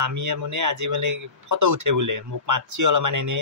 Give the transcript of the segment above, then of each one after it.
আমি মানে আজি মানে ফটো উঠে বোলে মোক মাতছি অলপমান এনে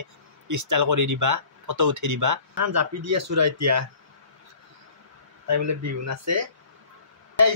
ষ্টাইল কৰি দিবা ফটো উঠি দিবা জাপি দি আছো এতিয়া তাই বোলে বিহু নাচে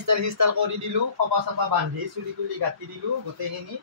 ষ্টাইল কৰি দিলো খপা চপা বান্ধি চুলি তুলি গাঁঠি দিলো গোটেইখিনি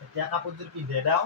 এতিয়া কাপোৰযোৰ পিন্ধে দাও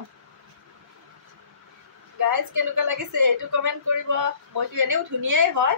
গাইজ কেনেকুৱা লাগিছে এইটো কমেণ্ট কৰিব মইতো এনেও ধুনীয়াই হয়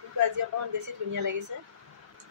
কিন্তু আজি অকণমান বেছি ধুনীয়া লাগিছে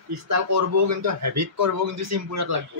ষ্টাইল করব কিন্তু হেভিট করব কিন্তু সিম্পলত লাগব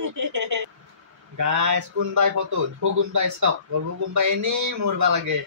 গাইস কোনবাই ফটো কোনবাই সব করব কোনবাই এনে মরবা লাগে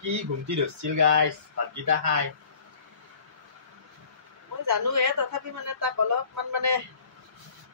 কি ঘুমটি ধরছিল গাইস ভাতগিটা খাই মই জানো তথাপি মানে তাক অলপমান মানে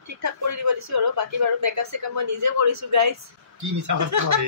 ঠিক ঠাক কৰি দিব দিছো আৰু বাকি বাৰু মেকআপ চেকআপ মই নিজে কৰিছো গাইস কি মিছা কথা হয়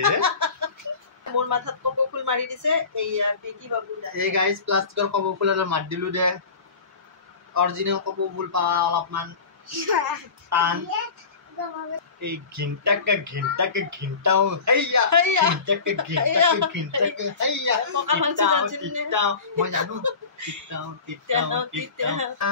মোৰ মাথাত কপৌ ফুল মাৰি দিছে এইয়া বেকি বাবু এই গাইস প্লাষ্টিকৰ কপৌ ফুল আৰু মাৰ দিলো দে অৰিজিনাল কপৌ ফুল পাওয়া অলপমান টান এই ঘিন্টাও হেইয়া ঘিন্টাকে হেইয়া মই জানো টিটাও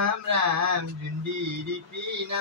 আমরা জিন্দিরি পিনা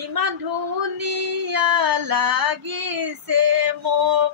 ইমান ধুনীয়া লাগিছে মোক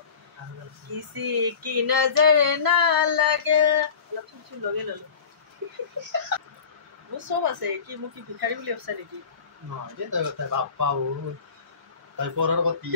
किसी की नजर ना लगे लगे ललो वो सब আছে কি মোক কি ভিখাৰী বুলি ভাবছা নেকি না যে তই কথা বাপ্পাও তই পৰৰ গতি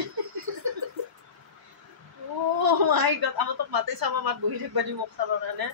ও মাই গড আমা তো মাতে সামা মাত বহি থাকবা দি মোক চাবা না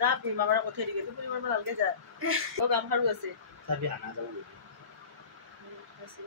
যা পি মামাৰ কথা দিকে তো পৰিমাণ নালগে যা ও গাম হাৰু আছে চাবি আনা যাব আছে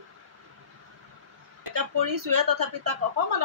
মেকআপ কৰিছো তথাপি তাক অকমান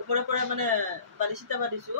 ওপৰে পৰে মানে বালিচিতা বাদিছো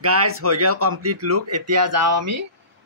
গাইস হৈ গেল কমপ্লিট লুক এতিয়া যাও আমি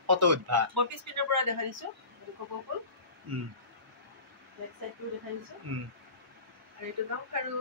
ফটো উঠবা মই পিছ পিনৰ পৰা দেখাই দিছো কপৌফুল বেক সাইডটো দেখাই দিছো আৰু এইটো গাম কাৰু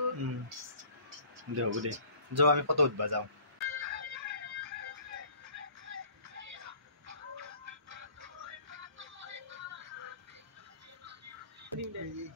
দেও দে যাও আমি ফটো উঠবা যাও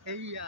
হেইয়া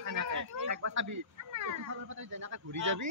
খানা খাই একবাৰ চাবি এইটো ফালৰ পৰা যেনেকা ঘূৰি যাবি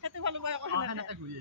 সেইটো ভালো পাই আকৌ খানাটা ঘূৰি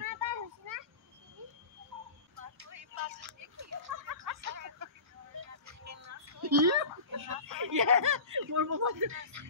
মোৰ বহুত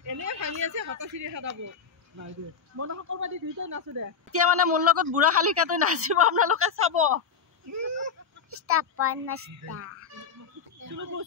এনে ভাঙি আছে হতাশিৰে খাদাব নাই দে মন সকলবাদি দুইটা নাচো দে এতিয়া মানে মোৰ লগত বুঢ়া খালিকাটো নাচিব আপোনালোকে চাব ষ্টাপন নষ্টা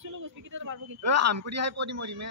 চুলো বিকিতে মারবো কিন্তু আমকুরি হাই পদি মরিমে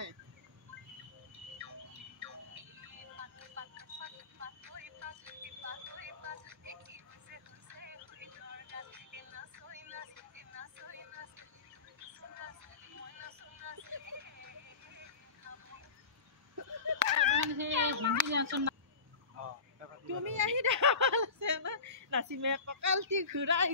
তুমি আহি দেখা ভাল আছে না নাচিমে ককালটি ঘুৰাই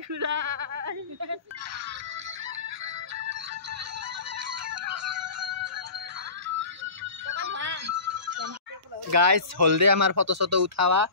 गाइस हल्दे हमार फोटो सोटो उठावा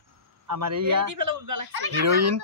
हमारे हिरोइन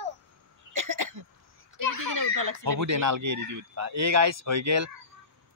हबु दे नालगे एडी उठवा ए गाइस होय गेल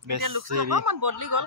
बेसरी मन बदली गल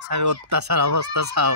साबे अत्याचार अवस्था साओ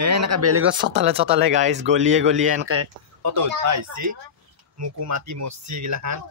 ए नका बेलेग चतले गाइस गलिए एनके फोटो उठवा आइसी मुकु माटी मस्सी गिलाखान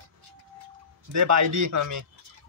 दे बाय दी हामी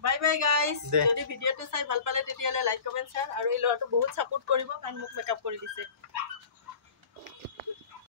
বাই বাই গাইস যদি ভিডিওটো চাই ভাল পালে তেতিয়ালে লাইক কমেন্ট শেয়ার আৰু এই লৰাটো বহুত সাপোৰ্ট কৰিব কাৰণ মোক মেকআপ কৰি দিছে